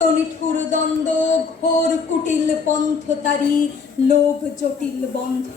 নিঠুর দ্বন্দ্ব ঘোর কুটিল পন্থ তারি লোভ জটিল বন্ধ।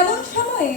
এমন সময়ে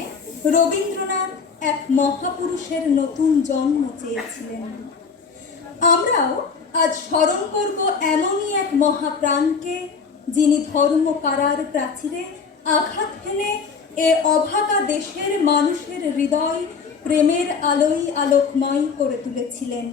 রবীন্দ্রনাথ এক মহাপুরুষের নতুন জন্ম চেয়েছিলেন। আমরাও আজ স্মরণ করব এমনই এক মহাপ্রাণকে, যিনি ধর্ম কারার প্রাচীরে আঘাত হেনে এ অভাগা দেশের মানুষের হৃদয় প্রেমের আলোয় আলোকময় করে তুলেছিলেন।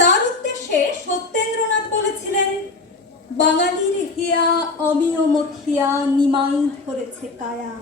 তার উদ্দেশ্যে সত্যেন্দ্রনাথ বলেছিলেন, বাঙালির হিয়া অমিয় মথিয়া নিমাই ধরেছে কায়া।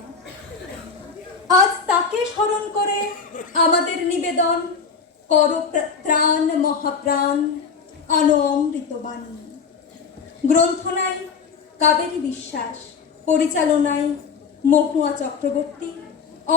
আজ তাকে স্মরণ করে আমাদের নিবেদন, কর ত্রাণ মহাপ্রাণ আনো অমৃতবাণী। গ্রন্থনায় কাবেরী বিশ্বাস, পরিচালনায় মহুয়া চক্রবর্তী,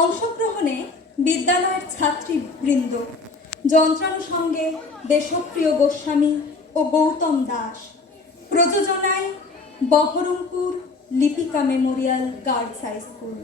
অংশগ্রহণে বিদ্যালয়ের ছাত্রীবৃন্দ, যন্ত্রানুষঙ্গে দেশপ্রিয় গোস্বামী ও গৌতম দাস, প্রযোজনায় Baharampur Lipika memorial girls high school.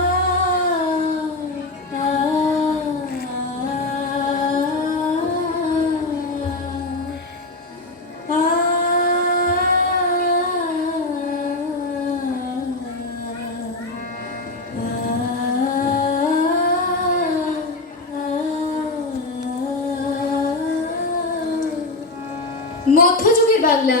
মধ্যযুগের বাংলা,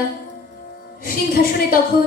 সিংহাসনে তখন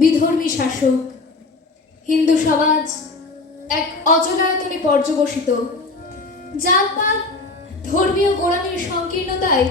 বিধর্মী শাসক। হিন্দু সমাজ এক অজলায়তনে পর্যবসিত। জাতপাত ধর্মীয় গোড়ামির সংকীর্ণতায়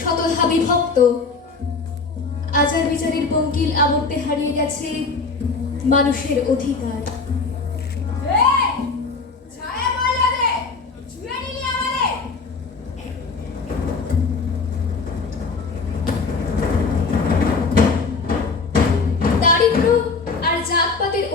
শতধা বিভক্ত। আচার বিচারের পঙ্কিল আবর্তে হারিয়ে গেছে মানুষের অধিকার।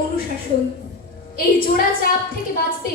অনুশাসন, এই জোড়া চাপ থেকে বাঁচতে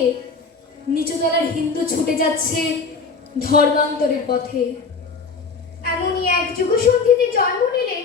নিচতলার হিন্দু ছুটে যাচ্ছে ধর্মান্তরের পথে। এমনই এক যুগসন্ধিতে জন্ম নিলেন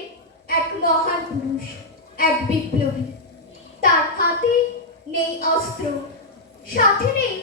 এক মহান পুরুষ, এক বিপ্লবী। তার হাতে নেই অস্ত্র, সাথে নেই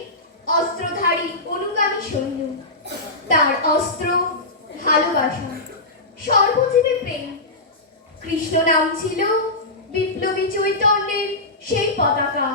অস্ত্রধারী অনুগামী সৈন্য। তার অস্ত্র ভালোবাসা, সর্বজীবে প্রেম। কৃষ্ণ নাম ছিল বিপ্লবী চৈতন্যের সেই পতাকা,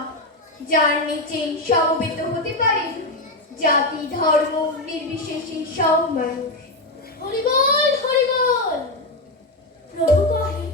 যার নিচে সমবেত হতে পারে জাতি ধর্ম নির্বিশেষে সব মানুষ। হরিবল হরিবল। প্রভু কহে,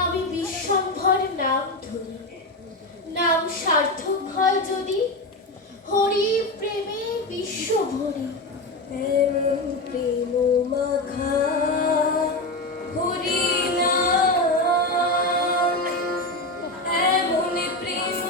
আমি বিশ্বম্ভর নাম ধরি। নাম সার্থক হয় যদি, হরি প্রেমে বিশ্ব ভরি। এমন প্রেম মাখা হরি নাম, এমন প্রেম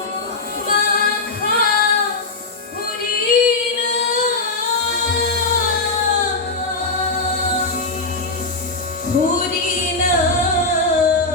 মাখা হরি নাম, হরি নাম,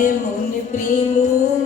এমন প্রেম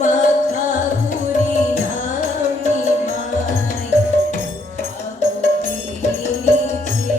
মাখা হরি নাম নিমাই নিচে।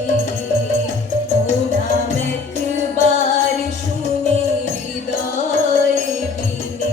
ও নাম একবার শুনে হৃদয়ে বিনে,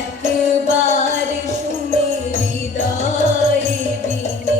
একবার শুনে হৃদয়ে বিনে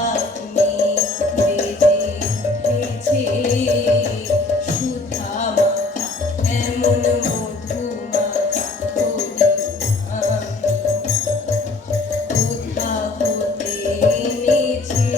আপনি বেজে উঠেছে সুধা মাখা, এমন মধু মাখা হরি নাম কোথা হতে এনেছে।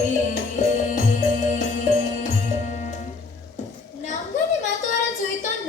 নাম গানে মাতোয়ারা চৈতন্য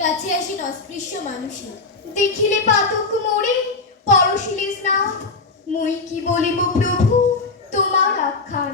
কাছে আসেন অস্পৃশ্য মানুষে। দেখিলে পাতক মোড়ে পরশিলে স্নান, মুই কি বলিব প্রভু তোমার আখ্যান।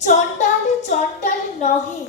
চণ্ডাল চণ্ডাল নহে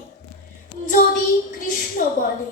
যদি কৃষ্ণ বলে,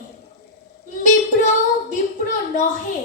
বিপ্র বিপ্র নহে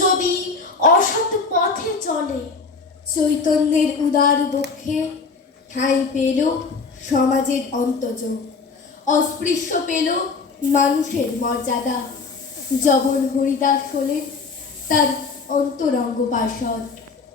যদি অসৎ পথে চলে। চৈতন্যের উদার বক্ষে ঠাঁই পেল সমাজের অন্তজ, অস্পৃশ্য পেল মানুষের মর্যাদা। জবন হরিদাস হলেন তার অন্তরঙ্গ পার্ষদ।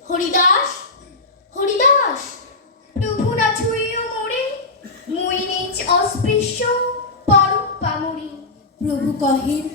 হরিদাস, হরিদাস, প্রভু না ছুঁইও মোরে, মুই নিজ অস্পৃশ্য পরম পামরি। প্রভু কহেন,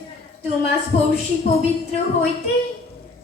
তোমার স্পর্শী পবিত্র হইতে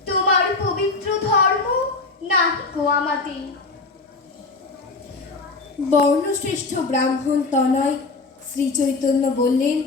তোমার পবিত্র ধর্ম নাহি গো আমাতে। বর্ণশ্রেষ্ঠ ব্রাহ্মণ তনয় শ্রী চৈতন্য বললেন,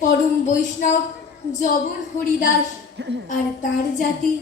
পরম বৈষ্ণব জবন হরিদাস আর তার জাতি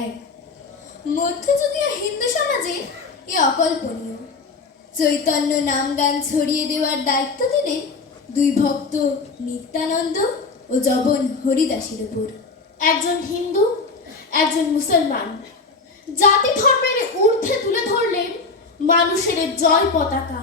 এক। মধ্যযুগীয় হিন্দু সমাজে এ অকল্পনীয়। চৈতন্য নাম গান ছড়িয়ে দেওয়ার দায়িত্ব দিলেন দুই ভক্ত নিত্যানন্দ ও জবন হরিদাসের উপর। একজন হিন্দু, একজন মুসলমান, জাতি ধর্মের ঊর্ধ্বে তুলে ধরলেন মানুষের জয় পতাকা।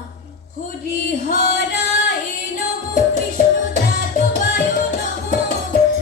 হরিহরায় নমো কৃষ্ণ যাদবায় নমো,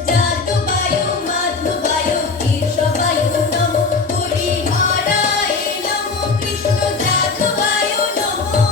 যাদবায় মাধবায় কেশবায় নমো। হরিহরায় নমো কৃষ্ণ যাদবায় নমো,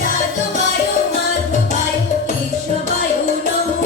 যাদবায় মাধবায় কেশবায় নমো।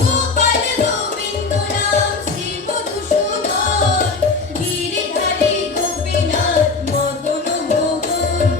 গোপাল গোবিন্দ নাম শ্রী মধুসূদন, গিরিধারী গোপীনাথ মদন মোহন।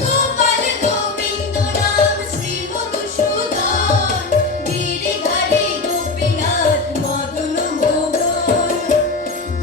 গোপাল গোবিন্দ নাম শ্রী মধুসূদন, গিরিধারী গোপীনাথ মদন মোহন।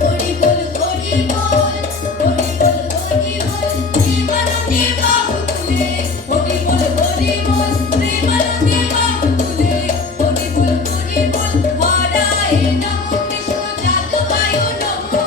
হরি বল হরি বল, হরি বল হরি বল, প্রেমানন্দে বাহু তুলে। হরি বল হরি বল, প্রেমানন্দে বাহু তুলে। হরি বল হরি বল, হরায় নমো কৃষ্ণ যাদবায় নমো,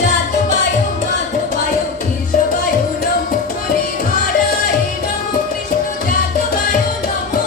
যাদবায় মাধবায় কেশবায় নমো। হরিহরায় নমো কৃষ্ণ যাদবায় নমো,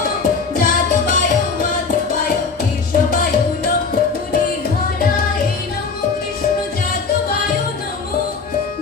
যাদবায় মাধবায় কেশবায় নমো। হরিহরায় নমো কৃষ্ণ যাদবায় নমো,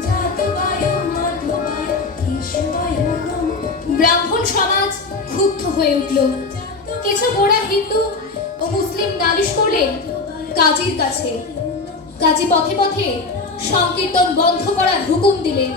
যাদবায় মাধবায় কেশবায় নমো। ব্রাহ্মণ সমাজ ক্ষুব্ধ হয়ে উঠল। কিছু গোড়া হিন্দু ও মুসলিম নালিশ করলেন কাজীর কাছে। কাজী পথে পথে সংকীর্তন বন্ধ করার হুকুম দিলেন।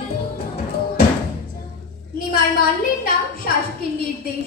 নিমাই মানলেন না শাসকের নির্দেশ।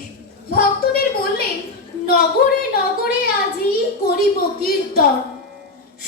ভক্তদের বললেন, নগরে নগরে আজি করিব কীর্তন,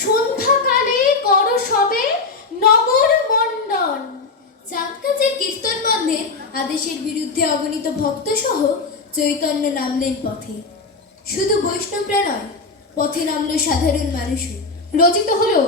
সন্ধ্যাকালে কর সবে নগর মণ্ডন। চাঁদকাজের কীর্তন বন্ধের আদেশের বিরুদ্ধে অগণিত ভক্ত সহ চৈতন্য নামলেন পথে। শুধু বৈষ্ণবরা নয়, পথে নামল সাধারণ মানুষও। রচিত হলো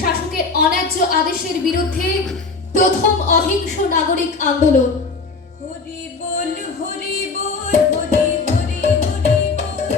শাসকের অন্যায্য আদেশের বিরুদ্ধে প্রথম অহিংস নাগরিক আন্দোলন। হরি বল হরি বল, হরি হরি হরি বল,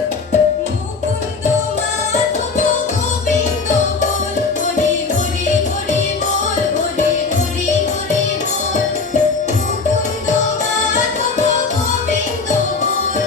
মুকুন্দ মাধব গোবিন্দ বল। হরি হরি হরি বল, হরি হরি হরি বল, মুকুন্দ মাধব গোবিন্দ বল।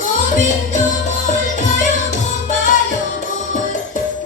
গোবিন্দ বল জয় গোপাল বল,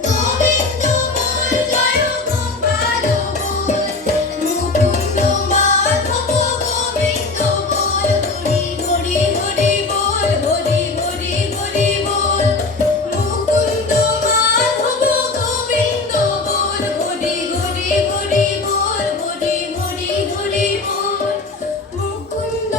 গোবিন্দ বল জয় গোপাল বল, মুকুন্দ মাধব গোবিন্দ বল। হরি হরি হরি বল, হরি হরি হরি বল, মুকুন্দ মাধব গোবিন্দ বল। হরি হরি হরি বল, হরি হরি হরি বল, মুকুন্দ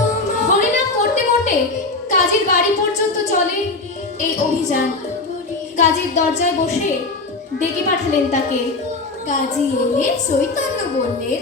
হরিনাম করতে করতে কাজীর বাড়ি পর্যন্ত চলে এই অভিযান। কাজীর দরজায় বসে ডেকে পাঠালেন তাকে। কাজী এলে চৈতন্য বললেন,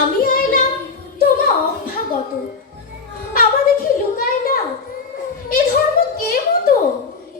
আমি আইলাম তোমা অভ্যাগত, আমা দেখি লুকাইলা, এ ধর্ম কে মতো?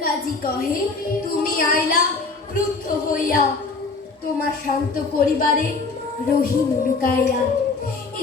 কাজী কহে, তুমি আইলা ক্রুদ্ধ হইয়া, তোমার শান্ত পরিবারে রহিম লুকাইয়া।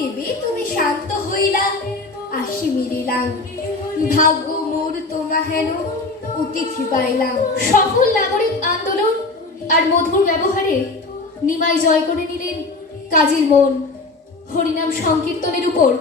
এবে তুমি শান্ত হইলা, আসি মিলিলাম, ভাগ্য মোর তোমা হেন অতিথি পাইলাম। সফল নাগরিক আন্দোলন আর মধুর ব্যবহারে নিমাই জয় করে নিলেন কাজীর মন। হরিনাম সংকীর্তনের উপর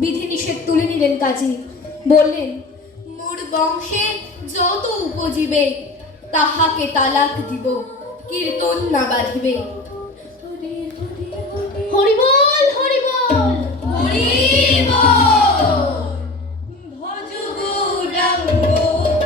বিধিনিষেধ তুলে নিলেন কাজী। বললেন, মোর বংশে যত উপজীবে তাহাকে তালাক দিব, কীর্তন না বাঁধিবে। হরিবল হরিবল হরিবল। ভজ গৌরাঙ্গ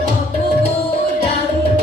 ভব গৌরাঙ্গ,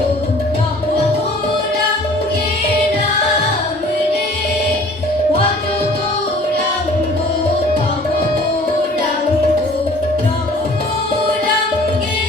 ভব গৌরাঙ্গে নাম রে। ভজ গৌরাঙ্গ ভব গৌরাঙ্গ, ভব গৌরাঙ্গে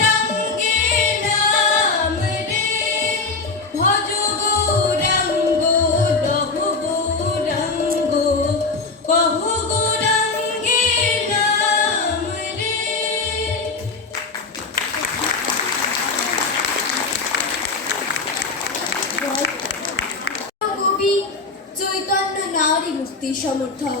ভক্তির সমর্থক।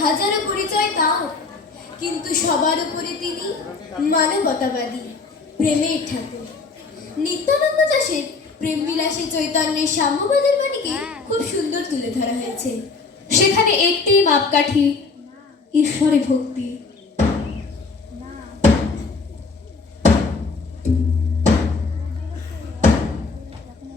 হাজারো পরিচয় তার, কিন্তু সবার উপরে তিনি মানবতাবাদী, প্রেমের ঠাকুর। নিত্যানন্দ দাশের প্রেম বিলাসী চৈতন্যের সাম্যবাদের বাণীকে খুব সুন্দর তুলে ধরা হয়েছে। সেখানে একটি মাপকাঠি, ঈশ্বরে ভক্তি।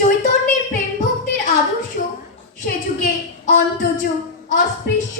চৈতন্যের প্রেম ভক্তির আদর্শ সে যুগে অন্তযুগ অস্পৃশ্য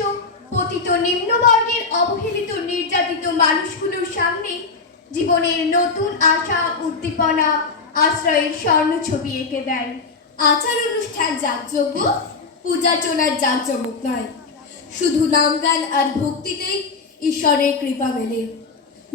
পতিত নিম্নবর্গের অবহেলিত নির্যাতিত মানুষগুলোর সামনে জীবনের নতুন আশা উদ্দীপনা আশ্রয়ের স্বর্ণ ছবি এঁকে দেয়। আচার অনুষ্ঠান যাগযজ্ঞ, পূজার্চনার জাঁকজমক নয়, শুধু নামগান আর ভক্তিতেই ঈশ্বরের কৃপা মেলে।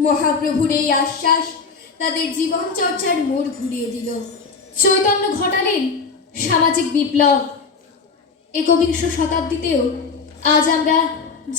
মহাপ্রভুর এই আশ্বাস তাদের জীবন চর্চার মোড় ঘুরিয়ে দিল। চৈতন্য ঘটালেন সামাজিক বিপ্লব। একবিংশ শতাব্দীতেও আজ আমরা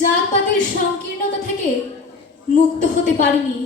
জাতপাতের সংকীর্ণতা থেকে মুক্ত হতে পারিনি।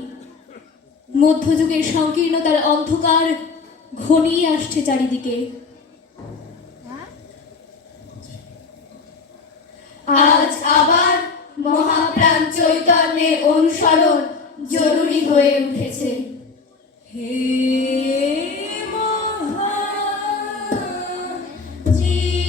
মধ্যযুগের সংকীর্ণতার অন্ধকার ঘনিয়ে আসছে চারিদিকে। আজ আবার মহাপ্রাণ চৈতন্যের অনুসরণ জরুরি হয়ে উঠেছে। হে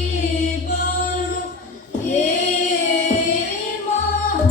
মহাজীবন, হে মহামরণ,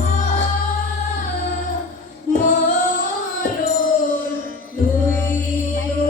লইনু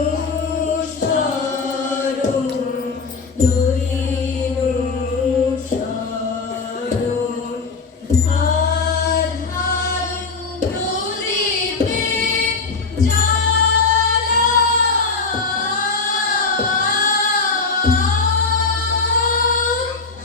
শরণ, লইনু শরণ। হার হার প্রদীপে জ্বালা,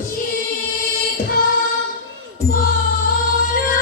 শিখা পরা,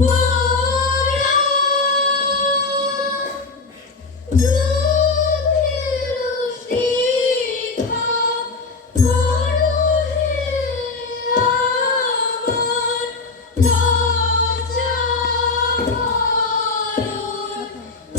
পরা, দুধের শিখা পরো হে আমার, লজ্জা হরণ,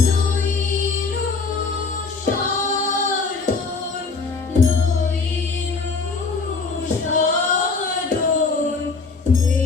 লইনু শরণ, লইনু শরণ। হে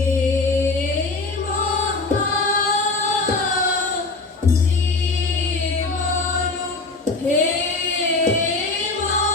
মহাজীবন, হে মহামরণ,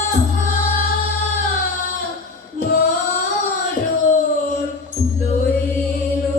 লইনু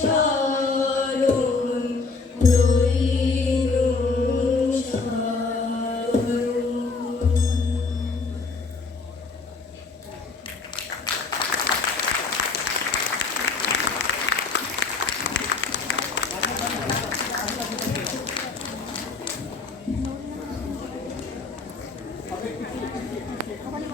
শরণ, লইনু শরণ।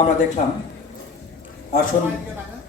আমরা দেখলাম, আসুন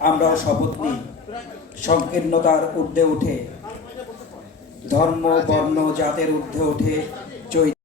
আমরাও শপথ নিই সংকীর্ণতার ঊর্ধ্বে উঠে, ধর্ম বর্ণ জাতের ঊর্ধ্বে উঠে